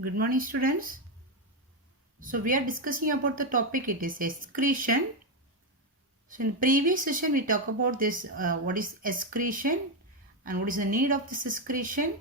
Good morning, students. So we are discussing about the topic, it is excretion. So in previous session we talked about this what is excretion and what is the need of this excretion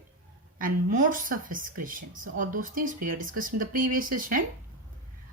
and modes of excretion. So all those things we are discussed in the previous session,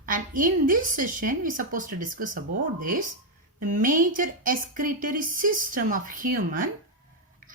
and in this session we are supposed to discuss about this the major excretory system of human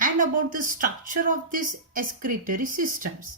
and about the structure of these excretory systems,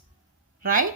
right?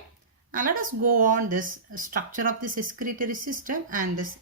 And let us go on this structure of this excretory system and this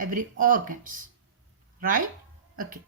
every organs, right? Okay.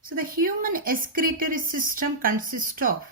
So the human excretory system consists of,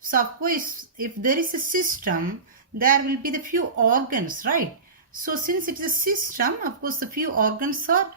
suppose if there is a system, there will be the few organs, right? So since it is a system, of course the few organs are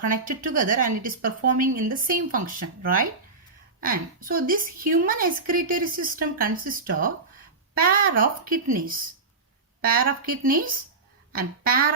connected together and it is performing in the same function, right? And so this human excretory system consists of pair of kidneys and pair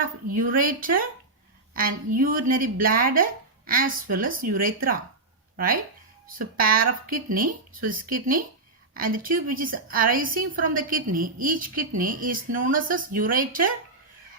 of ureter and urinary bladder as well as urethra, right? So pair of kidney, so this kidney and the tube which is arising from the kidney, each kidney is known as ureter,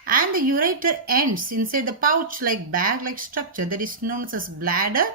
and the ureter ends inside the pouch like bag like structure that is known as bladder,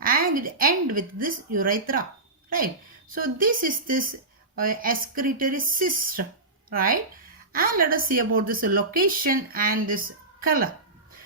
and it ends with this urethra, right? So this is this excretory system, right? And let us see about this location and this color.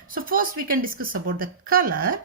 So first we can discuss about the color.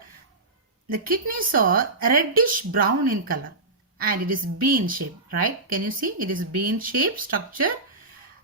The kidneys are reddish brown in color and it is bean shaped, right? Can you see? It is bean shaped structure,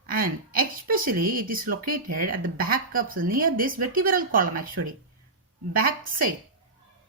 and especially it is located at the back of near this vertebral column, actually back side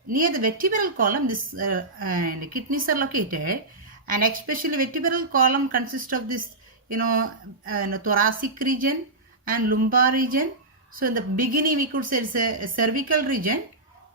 near the vertebral column. This and kidneys are located, and especially vertebral column consists of this thoracic region and lumbar region. So in the beginning we could say it's a cervical region,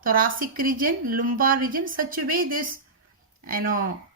thoracic region, lumbar region. Such a way this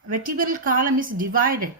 vertebral column is divided.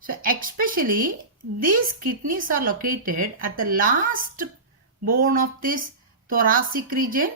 So especially these kidneys are located at the last bone of this thoracic region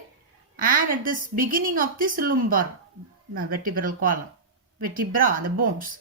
and at this beginning of this lumbar vertebral column, vertebra, the bones.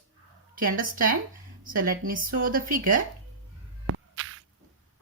Do you understand? So let me show the figure.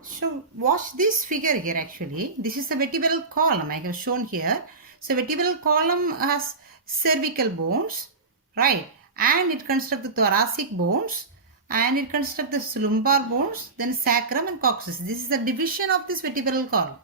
So watch this figure here actually. This is the vertebral column I have shown here. So vertebral column has cervical bones, right? And it consists of the thoracic bones and it consists of the lumbar bones, then sacrum and coccyx. This is the division of this vertebral column.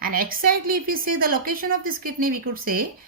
And exactly if we say the location of this kidney, we could say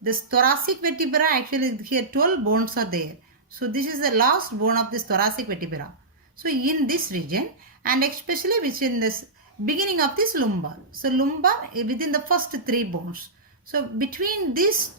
this thoracic vertebra, actually here 12 bones are there. So this is the last bone of this thoracic vertebra. So in this region, and especially which in this beginning of this lumbar. So lumbar within the first 3 bones. So between this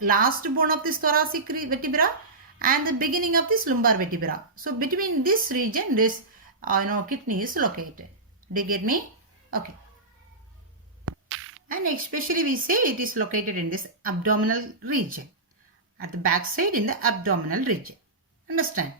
last bone of this thoracic vertebra and the beginning of this lumbar vertebra. So between this region, this kidney is located. Do you get me? Okay. And especially we say it is located in this abdominal region, at the back side in the abdominal region. Understand?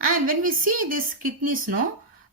And when we see this kidneys,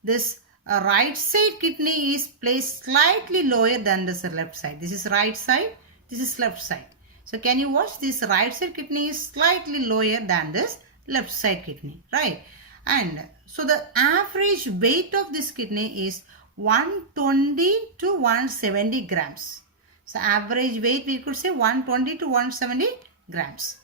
this right side kidney is placed slightly lower than this left side. This is right side, this is left side. So can you watch, this right side kidney is slightly lower than this left side kidney, right? And so the average weight of this kidney is 120 to 170 grams. So average weight we could say 120 to 170 grams.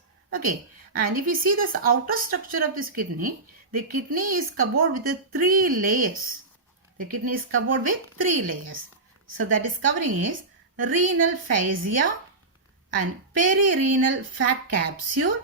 Okay. And if you see this outer structure of this kidney, the kidney is covered with the 3 layers. The kidney is covered with 3 layers. So that is covering is renal fascia and perirenal fat capsule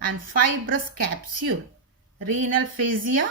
and fibrous capsule. Renal fascia,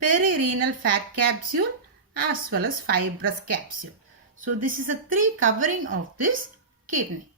perirenal fat capsule as well as fibrous capsule. So this is a 3 covering of this kidney.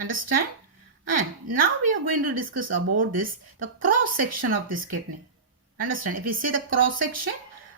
Understand? And now we are going to discuss about this, the cross section of this kidney. Understand? If we say the cross section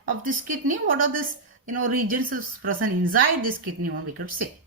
of this kidney, what are this regions present inside this kidney, we could say,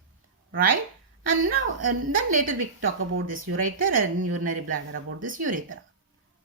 right? And now and then later we talk about this ureter and urinary bladder, about this urethra.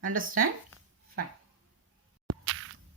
Understand? Fine.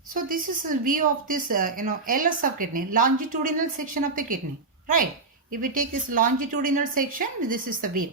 So this is a view of this LS of kidney, longitudinal section of the kidney, right? If we take this longitudinal section, this is the view.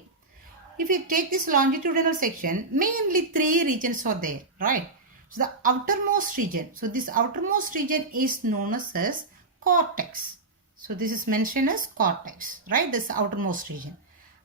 If we take this longitudinal section, mainly 3 regions are there, right? So the outermost region, so this outermost region is known as cortex. So this is mentioned as cortex, right? This outermost region.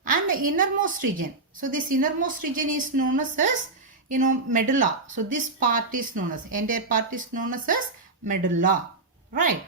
And the innermost region, so this innermost region is known as medulla. So this part is known as, entire part is known as medulla, right?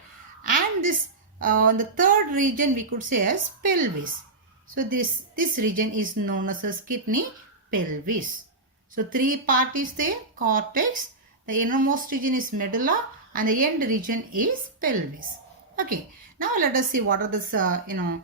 And this the third region we could say as pelvis. So this region is known as kidney pelvis. So three part is there: cortex, the innermost region is medulla, and the end region is pelvis. Okay, now let us see what are the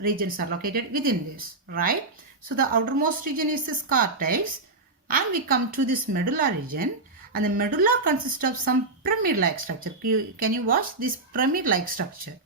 regions are located within this, right? So the outermost region is this cortex, and we come to this medulla region, and the medulla consists of some pyramid-like structure. Can you watch this pyramid-like structure?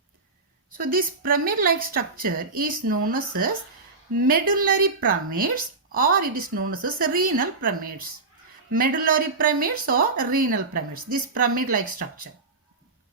So this pyramid-like structure is known as medullary pyramids, or it is known as renal pyramids. Medullary pyramids or renal pyramids, this pyramid-like structure.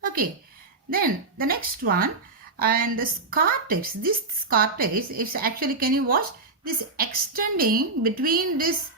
Okay, then the next one, and this cortex. This cortex is actually, can you watch, this extending between this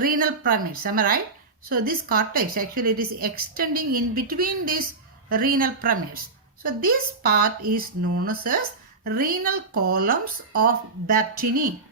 renal pyramids, am I right? So this cortex actually, it is extending in between these renal pyramids. So this part is known as renal columns of Bertini.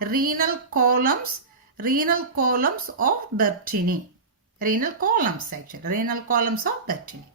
Renal columns of Bertini. Renal columns actually, renal columns of Bertini.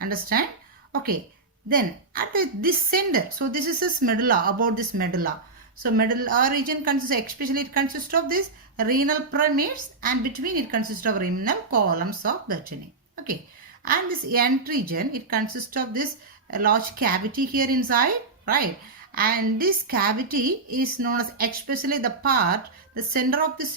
Understand? Okay. Then at this center, so this is this medulla, about this medulla. So medulla region consists, especially it consists of this renal pyramids, and between it consists of renal columns of Bertini. Okay. And this end region, it consists of this large cavity here inside, right? And this cavity is known as, especially the part, the center of this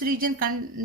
region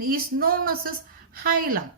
is known as hilum.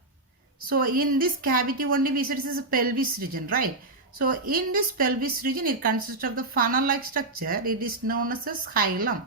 So in this cavity only we said this is a pelvis region, right? So in this pelvis region, it consists of the funnel-like structure. It is known as hilum.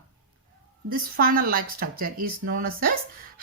This funnel-like structure is known as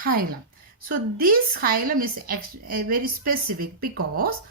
hilum. So this hilum is very specific, because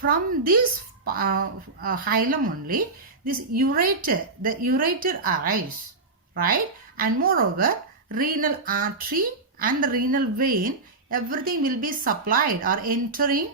from this hilum only, this ureter, the ureter arrives, right? And moreover, renal artery and the renal vein, everything will be supplied or entering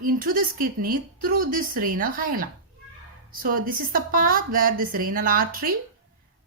into this kidney through this renal hilum. So this is the path where this renal artery,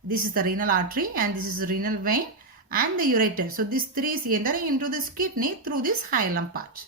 this is the renal artery, and this is the renal vein and the ureter. So these three is entering into this kidney through this hilum part.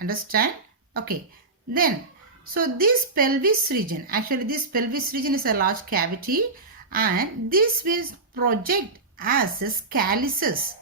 Understand? Okay. Then, so this pelvis region, actually this pelvis region is a large cavity, and this will project as calyces.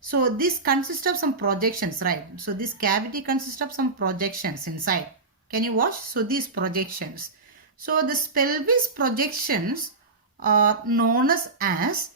So this consists of some projections, right? So this cavity consists of some projections inside. Can you watch? So these projections. So this pelvis projections are known as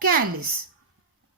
calyx.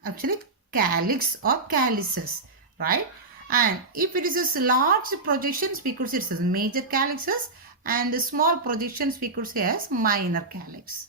Actually calyx or calyces, right? And if it is a large projections, we could say it as major calyxes, and the small projections we could say as minor calyx.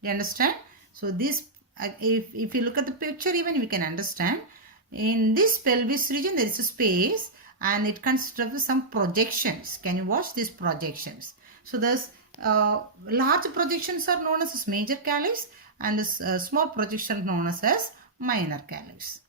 You understand? So this, if you look at the picture, even we can understand. In this pelvis region, there is a space, and it consists of some projections. Can you watch these projections? So those large projections are known as major calyx, and this small projection known as minor calyx.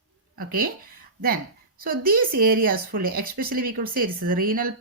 Okay. Then, so these areas fully, especially we could say this is renal,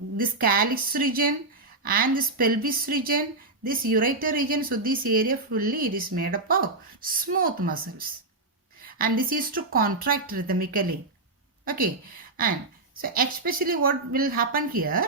this calyx region and this pelvis region, this ureter region. So this area fully, it is made up of smooth muscles, and this is to contract rhythmically. Okay. And so especially what will happen here,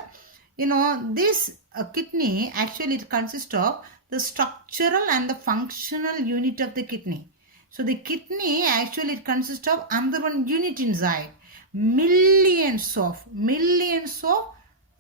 this kidney actually, it consists of the structural and the functional unit of the kidney. So the kidney actually, it consists of another one unit inside. Millions of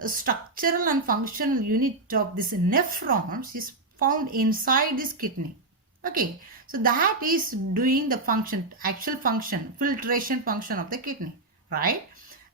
structural and functional unit of this nephrons is found inside this kidney. Okay. So that is doing the function, actual function, filtration function of the kidney, right?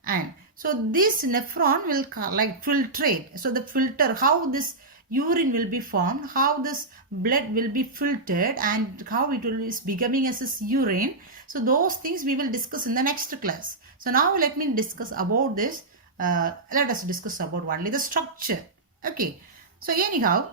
And so this nephron will filtrate. So the filter, how this urine will be formed, how this blood will be filtered, and how it will be becoming as this urine. So those things we will discuss in the next class. So now let me discuss about this. Let us discuss about only the structure. Okay. So anyhow,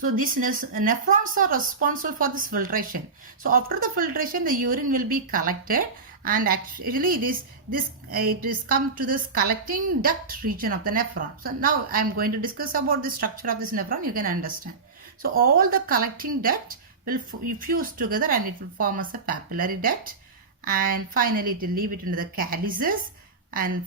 So these nephrons are responsible for this filtration. So after the filtration, the urine will be collected, and actually it is come to this collecting duct region of the nephron. So now I am going to discuss about the structure of this nephron. You can understand. So all the collecting duct will fuse together and it will form as a papillary duct, and finally it will leave it into the calyces, and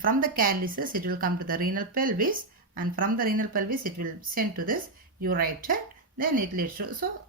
from the calyces it will come to the renal pelvis, and from the renal pelvis it will send to this ureter, then it leads to. So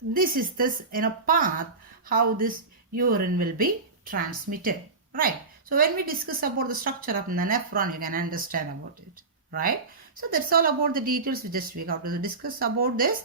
this is this path how this urine will be transmitted, right? So when we discuss about the structure of the nephron, you can understand about it, right? So that's all about the details. We just have to discuss about this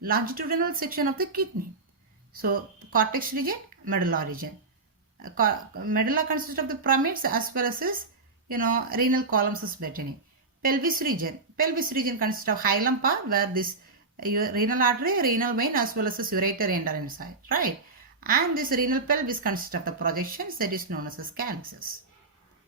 longitudinal section of the kidney. So cortex region, medulla region. Medulla consists of the pyramids as well as this, renal columns as Bethany. Pelvis region consists of hilum part where this renal artery, renal vein as well as this ureter enter inside, right? And this renal pelvis consists of the projections that is known as calyces,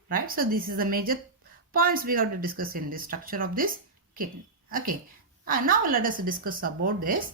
right? So this is the major points we have to discuss in the structure of this kidney. Okay, now let us discuss about this,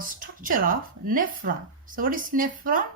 structure of nephron. So what is nephron?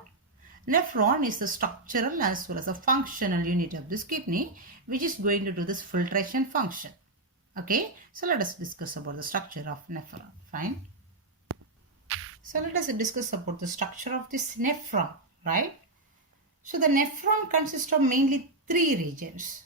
Nephron is the structural as well as a functional unit of this kidney, which is going to do this filtration function. Okay, so let us discuss about the structure of nephron. Fine. So let us discuss about the structure of this nephron, right? So the nephron consists of mainly three regions.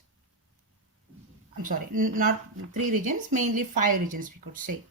I'm sorry, not three regions, mainly 5 regions we could say.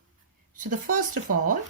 So the first of all,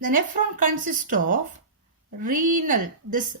the nephron consists of renal, this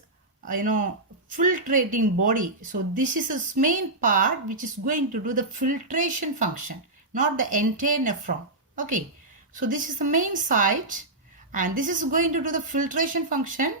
filtrating body. So this is a main part which is going to do the filtration function, not the entire nephron. Okay, so this is the main site, and this is going to do the filtration function,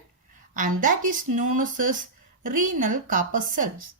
and that is known as renal corpuscles,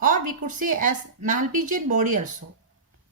or we could say as Malpighian body also.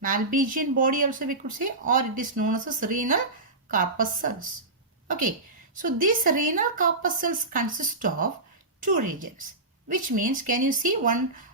Malpighian body also we could say, or it is known as renal corpuscles. Okay, so these renal corpuscles consist of 2 regions, which means, can you see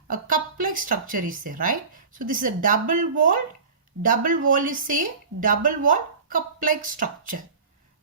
a cup-like structure is there, right? So this is a double wall is a double wall cup-like structure.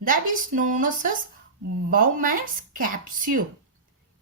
That is known as Bowman's capsule.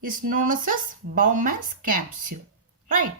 Is known as Bowman's capsule, right?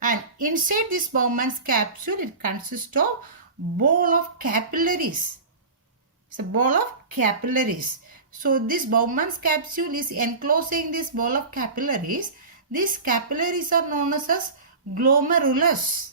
And inside this Bowman's capsule, it consists of ball of capillaries. It's a ball of capillaries. So this Bowman's capsule is enclosing this ball of capillaries. These capillaries are known as glomerulus,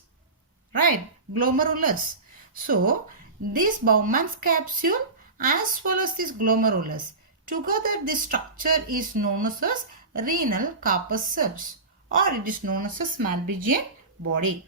right? Glomerulus. So this Bowman's capsule as well as this glomerulus, together this structure is known as renal corpuscles, or it is known as Malpighian body,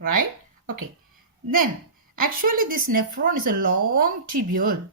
right? Okay, then actually this nephron is a long tubule,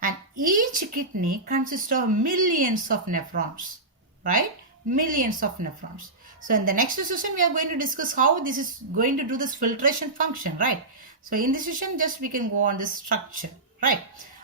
and each kidney consists of millions of nephrons, right? Millions of nephrons. So in the next session we are going to discuss how this is going to do this filtration function, right? So in this session just we can go on this structure, right?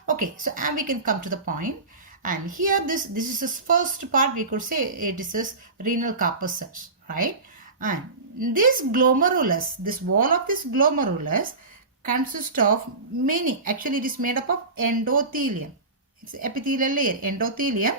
Okay, so and we can come to the point, and here this is the first part, we could say it is this renal corpuscles, right? And this glomerulus, this wall of this glomerulus consists of many, actually it is made up of endothelium. It's epithelial layer, endothelium,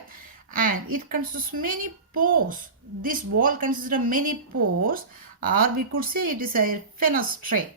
and it consists of many pores. This wall consists of many pores, or we could say it is a fenestrae.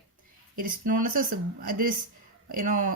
It is known as this,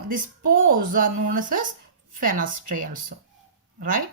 these pores are known as fenestrae also, right?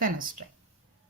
Fenestrae,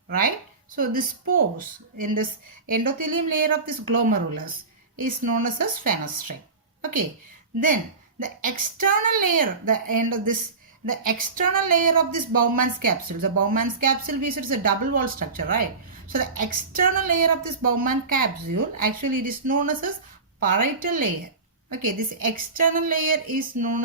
right? So this pores in this endothelium layer of this glomerulus is known as fenestrae. Okay, then the external layer, the external layer of this Bowman's capsule. The Bowman's capsule, we said, is a double wall structure, right? So the external layer of this Bowman capsule, actually it is known as parietal layer. Okay, this external layer is known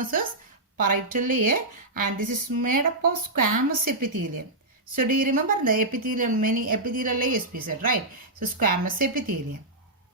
as parietal layer, and this is made up of squamous epithelium. So do you remember the epithelium, many epithelial layers we said, right? So squamous epithelium,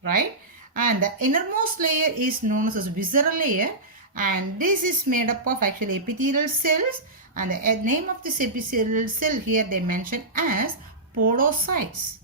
right? And the innermost layer is known as visceral layer, and this is made up of actually epithelial cells, and the name of this epithelial cell here they mention as podocytes.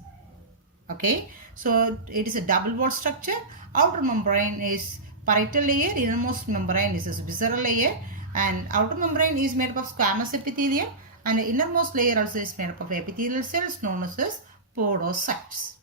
Okay, so it is a double wall structure. Outer membrane is parietal layer, innermost membrane is a visceral layer, and outer membrane is made up of squamous epithelium, and the innermost layer also is made up of epithelial cells known as podocytes.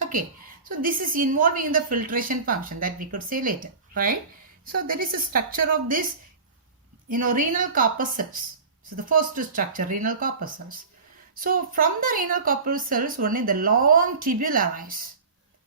Okay, so this is involving in the filtration function that we could say later, right? So there is a structure of this, renal corpuscles. So the first structure, renal corpuscles. So from the renal corpuscles, only the long tubule arise.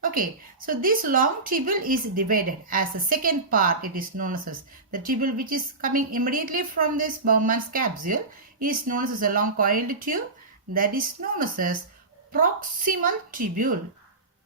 Okay, so this long tubule is divided as the second part. It is known as the tubule which is coming immediately from this Bowman's capsule is known as a long coiled tube, that is known as proximal tubule.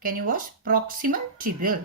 Can you watch? Proximal tubule.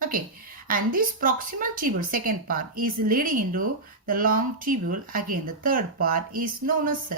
Okay, and this proximal tubule, second part, is leading into the long tubule. Again, the third part is known as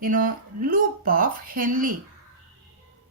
loop of Henle.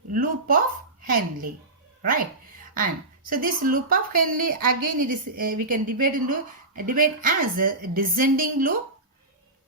Loop of Henle, right? And so this loop of Henle, again, it is we can divide as a descending loop,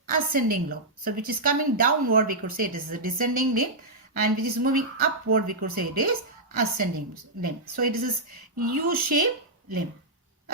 ascending loop. So which is coming downward, we could say it is a descending limb, and which is moving upward, we could say it is ascending limb. So it is a U-shaped limb.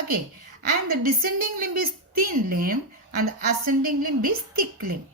Okay, and the descending limb is thin limb and the ascending limb is thick limb.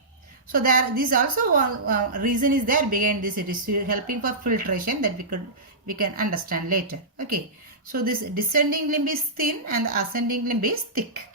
So there, this also one reason is there behind this. It is helping for filtration that we can understand later. Okay, so this descending limb is thin and the ascending limb is thick.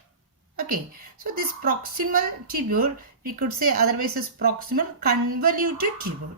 Okay, so this proximal tubule, we could say otherwise as proximal convoluted tubule.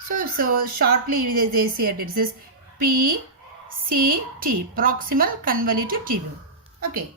So shortly they say it says PCT, proximal convoluted tubule. Okay,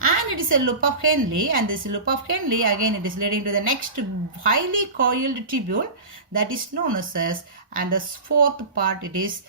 and it is a loop of Henle, and this loop of Henle again it is leading to the next highly coiled tubule that is known as, and the fourth part it is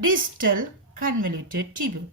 distal convoluted tubule.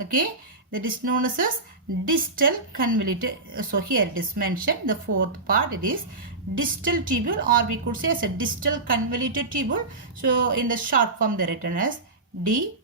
Okay, that is known as distal convoluted. So here it is mentioned, the fourth part it is distal tubule, or we could say as a distal convoluted tubule. So in the short form they written as DCT.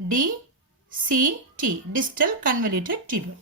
DCT, distal convoluted tubule.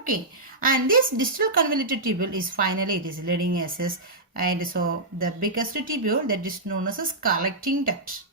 Okay, and this distal convoluted tubule is finally it is leading as and so the biggest tubule that is known as collecting duct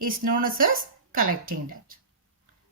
is known as collecting duct.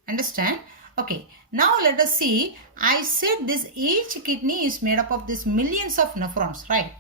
Understand? Okay, now let us see. I said this each kidney is made up of these millions of nephrons, right?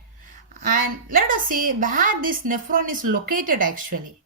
And let us see where this nephron is located actually.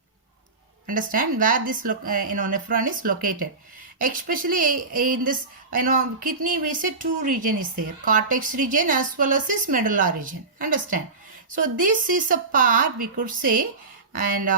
Understand where this nephron is located. Especially in this kidney, we say two region is there, cortex region as well as this medulla region. Understand? So this is a part we could say, and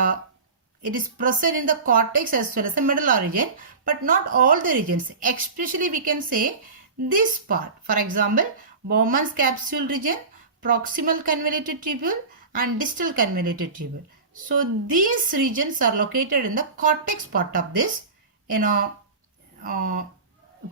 it is present in the cortex as well as the medulla region, but not all the regions. Especially we can say this part. For example, Bowman's capsule region, proximal convoluted tubule and distal convoluted tubule. So these regions are located in the cortex part of this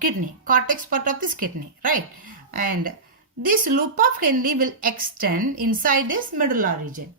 kidney. Cortex part of this kidney, right? And this loop of Henle will extend inside this medulla region.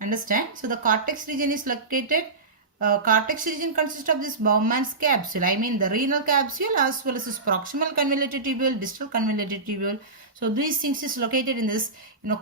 Understand? So the cortex region is located. Cortex region consists of this Bowman's capsule. I mean the renal capsule as well as this proximal convoluted tubule, distal convoluted tubule. So these things is located in this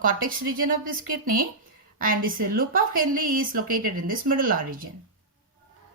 cortex region of this kidney, and this loop of Henle is located in this medulla region.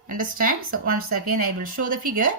Understand? So once again I will show the figure.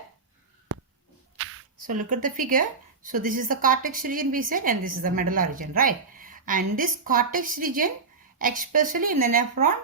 So look at the figure. So this is the cortex region we said, and this is the medulla region, right? And this cortex region, especially in the nephron,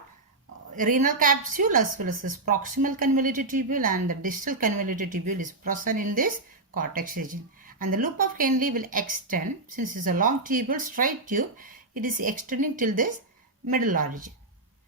renal capsule as well as this proximal convoluted tubule and the distal convoluted tubule is present in this cortex region. And the loop of Henle will extend, since it's a long tubule, straight tube, it is extending till this medulla region.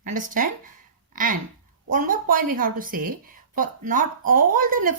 Understand? And one more point we have to say, for not all the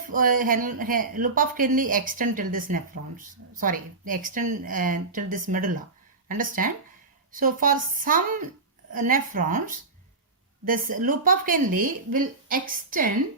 loop of Henle extend till this nephrons. Sorry, they extend till this medulla. Understand? So for some nephrons, this loop of Henle will extend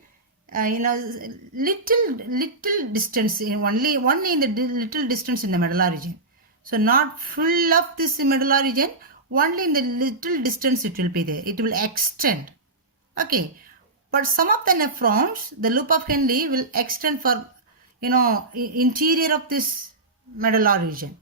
little distance, only in the little distance in the medulla region. So not full of this medulla region, only in the little distance it will be there. It will extend. Okay. But some of the nephrons, the loop of Henle will extend for, interior of this medulla region.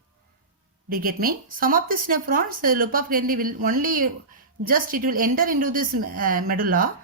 Do you get me? Some of these nephrons, the loop of Henle will only just it will enter into this medulla.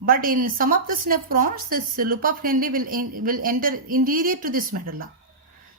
But in some of the nephrons, this loop of Henle will enter interior to this medulla.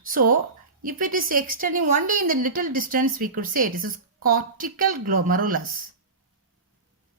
So, if it is extending only in the little distance, we could say it is cortical glomerulus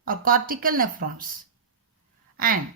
or cortical nephrons. And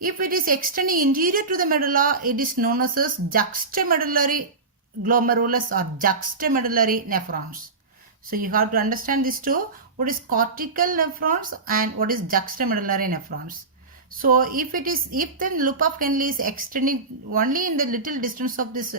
if it is extending interior to the medulla, it is known as juxtamedullary glomerulus or juxtamedullary nephrons. So you have to understand this too. What is cortical nephrons and what is juxtamedullary nephrons. So if the loop of Henle is extending only in the little distance of this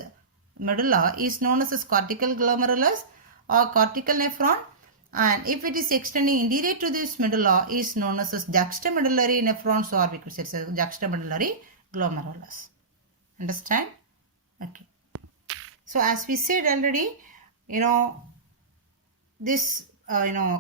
medulla, is known as cortical glomerulus or cortical nephron, and if it is extending interior to this medulla, is known as juxtamedullary nephrons, or we could say it's a juxtamedullary glomerulus. Understand? Okay. So as we said already, this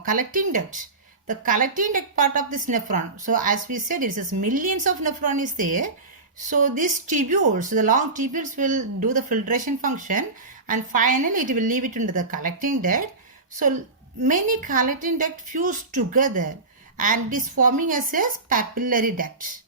collecting duct, the collecting duct part of this nephron. So as we said, it says millions of nephron is there. So these tubules, the long tubules will do the filtration function, and finally it will leave it into the collecting duct. So many collecting duct fuse together and it is forming as a papillary duct.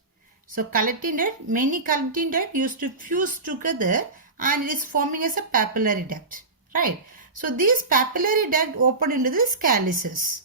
So collecting duct, many collecting duct used to fuse together and it is forming as a papillary duct, right? So these papillary duct open into the calyces.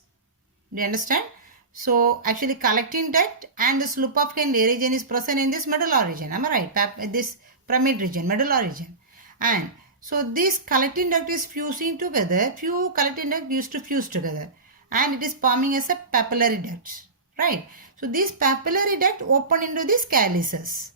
Do you understand? So actually collecting duct and this loop of Henle region is present in this medulla region. Am I right? This pyramid region, medulla region. And so this collecting duct is fusing together. Few collecting duct used to fuse together. And it is forming as a papillary duct. Right? So these papillary duct open into these calyces.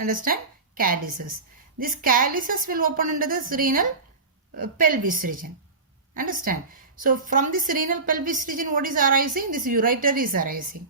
Understand? Calyces. These calyces will open into this renal pelvis region. Understand? So from this renal pelvis region, what is arising? This ureter is arising.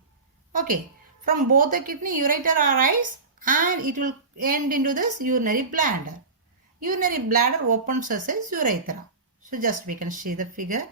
Okay. From both the kidney, ureter arise and it will end into this urinary bladder. Urinary bladder opens as a urethra. So just we can see the figure.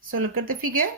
So look at the figure.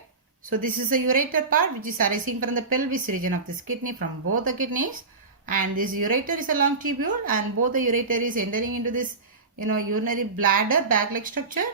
So this is the ureter part which is arising from the pelvis region of this kidney, from both the kidneys. And this ureter is a long tubule and both the ureter is entering into this urinary bladder bag-like structure.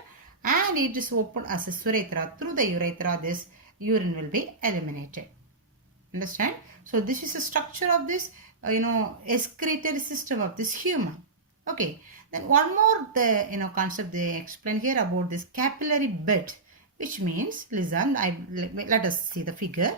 And it is open as a urethra. Through the urethra, this urine will be eliminated. Understand? So this is the structure of this, excretory system of this human. Okay. Then one more, concept they explain here about this capillary bed, which means, listen, let us see the figure.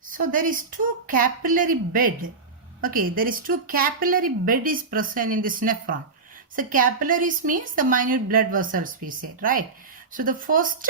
So there is two capillary bed. Okay, there is two capillary bed is present in this nephron. So capillaries means the minute blood vessels, we said, right? So the first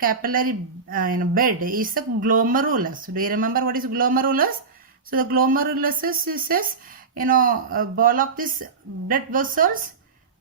capillary bed is the glomerulus. So do you remember what is glomerulus? So the glomerulus is a ball of this blood vessels,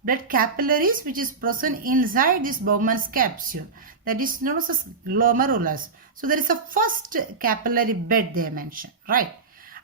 blood capillaries, which is present inside this Bowman's capsule. That is known as glomerulus. So there is a first capillary bed they mentioned, right?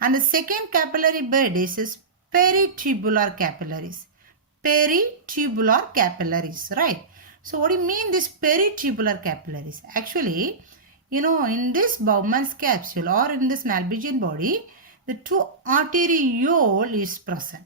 And the second capillary bed is peritubular capillaries. Peritubular capillaries, right? So what do you mean this peritubular capillaries? Actually, in this Bowman's capsule or in this Malpighian body, the two arteriole is present.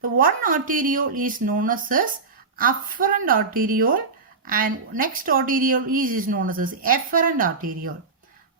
The one arteriole is known as afferent arteriole and next arteriole is known as efferent arteriole.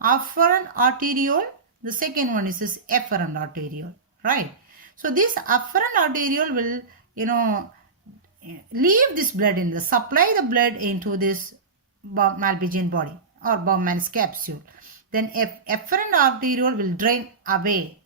Afferent arteriole, the second one is efferent arteriole, right? So this afferent arteriole will, leave this blood in supply the blood into this Malpighian body or Bowman's capsule. Then efferent arteriole will drain away.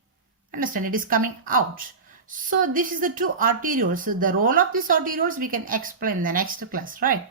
Understand? It is coming out. So this is the two arterioles. So the role of these arterioles we can explain in the next class, right?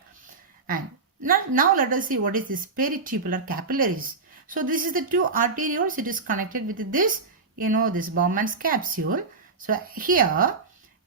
And now let us see what is this peritubular capillaries. So this is the two arterioles. It is connected with this, this Bowman's capsule. So here,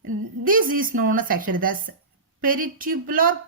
this is known as actually this peritubular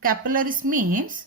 capillaries means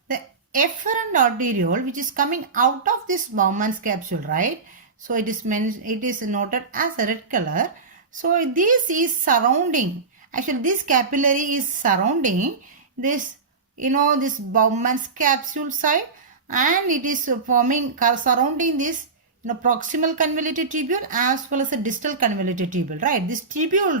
the efferent arteriole which is coming out of this Bowman's capsule, right? So it is noted as a red color. So this is surrounding, actually this capillary is surrounding this, this Bowman's capsule side, and it is surrounding this proximal convoluted tubule as well as a distal convoluted tubule, right? This tubule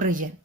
region.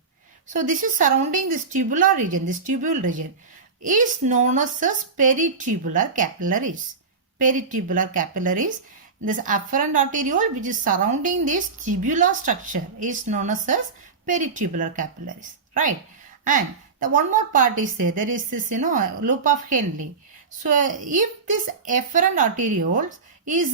So this is surrounding this tubular region, this tubule region. is known as peritubular capillaries. Peritubular capillaries. This afferent arteriole which is surrounding this tubular structure is known as peritubular capillaries. Right. And the one more part is there is this loop of Henle. So if this afferent arterioles is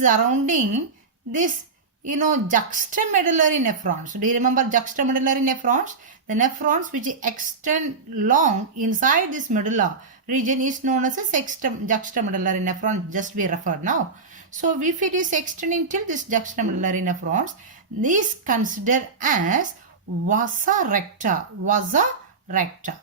surrounding this juxtamedullary nephrons. Do you remember juxtamedullary nephrons? The nephrons which extend long inside this medulla region is known as a juxtamedullary nephron, just we referred now. So if it is extending till this juxtamedullary nephrons, this is considered as vasa recta. Vasa recta.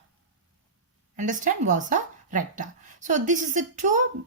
Understand? Vasa recta. So this is the two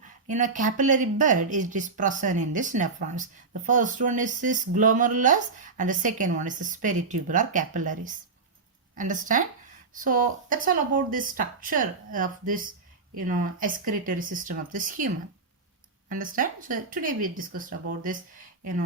capillary bed is present in this nephrons. The first one is this glomerulus and the second one is the peritubular capillaries. Understand? So that's all about this structure of this excretory system of this human. Understand? So today we discussed about this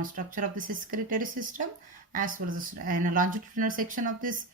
structure of this excretory system as well as the longitudinal section of this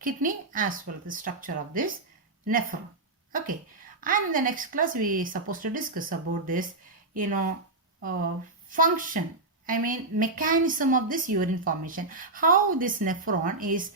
kidney as well as the structure of this nephron. Okay. And in the next class, we are supposed to discuss about this, function, mechanism of this urine formation. How this nephron is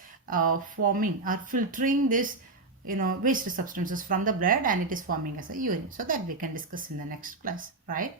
forming or filtering this, waste substances from the blood and it is forming as a urine. So that we can discuss in the next class, right?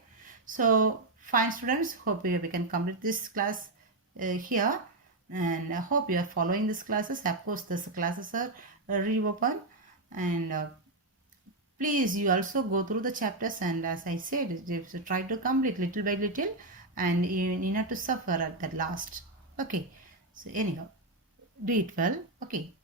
So, fine students, hope we can complete this class here. And I hope you are following these classes. Of course, these classes are reopened and please, you also go through the chapters and as I said, you try to complete little by little and you need not to suffer at the last. Okay. So anyhow, do it well. Okay.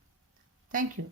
Thank you.